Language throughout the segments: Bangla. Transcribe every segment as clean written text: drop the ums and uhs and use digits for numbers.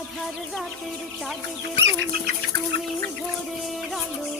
আধার রাতের চাঁদ যে তুমি, তুমি ভোরের আলো।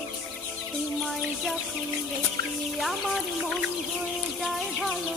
তোমায় যখন দেখি আমার মন হয়ে যায় ভালো।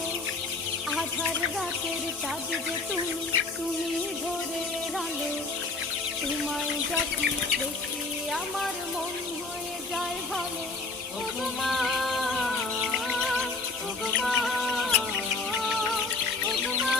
আধার রাতের চাঁদ যে তুমি, তুমি ভোরের আলো। তোমায় যখন দেখি আমার মন হয়ে যায় ভালো। ও গো মা, ও গো মা, ও গো মা,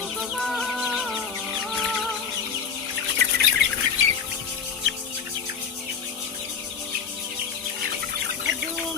ও গো মা।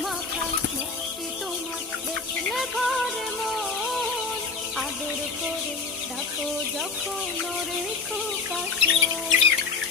মাথা মুক্তি তোমার দেখলে ভরে মন। আদর করে ডাকো যখন রেখো কাছে।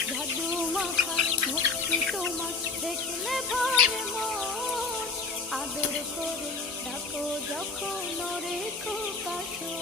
জাদু মাথা মুক্তি তোমার দেখলে ভরে মন। আদর করে ডাকো যখন রেখো কাছে।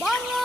বলো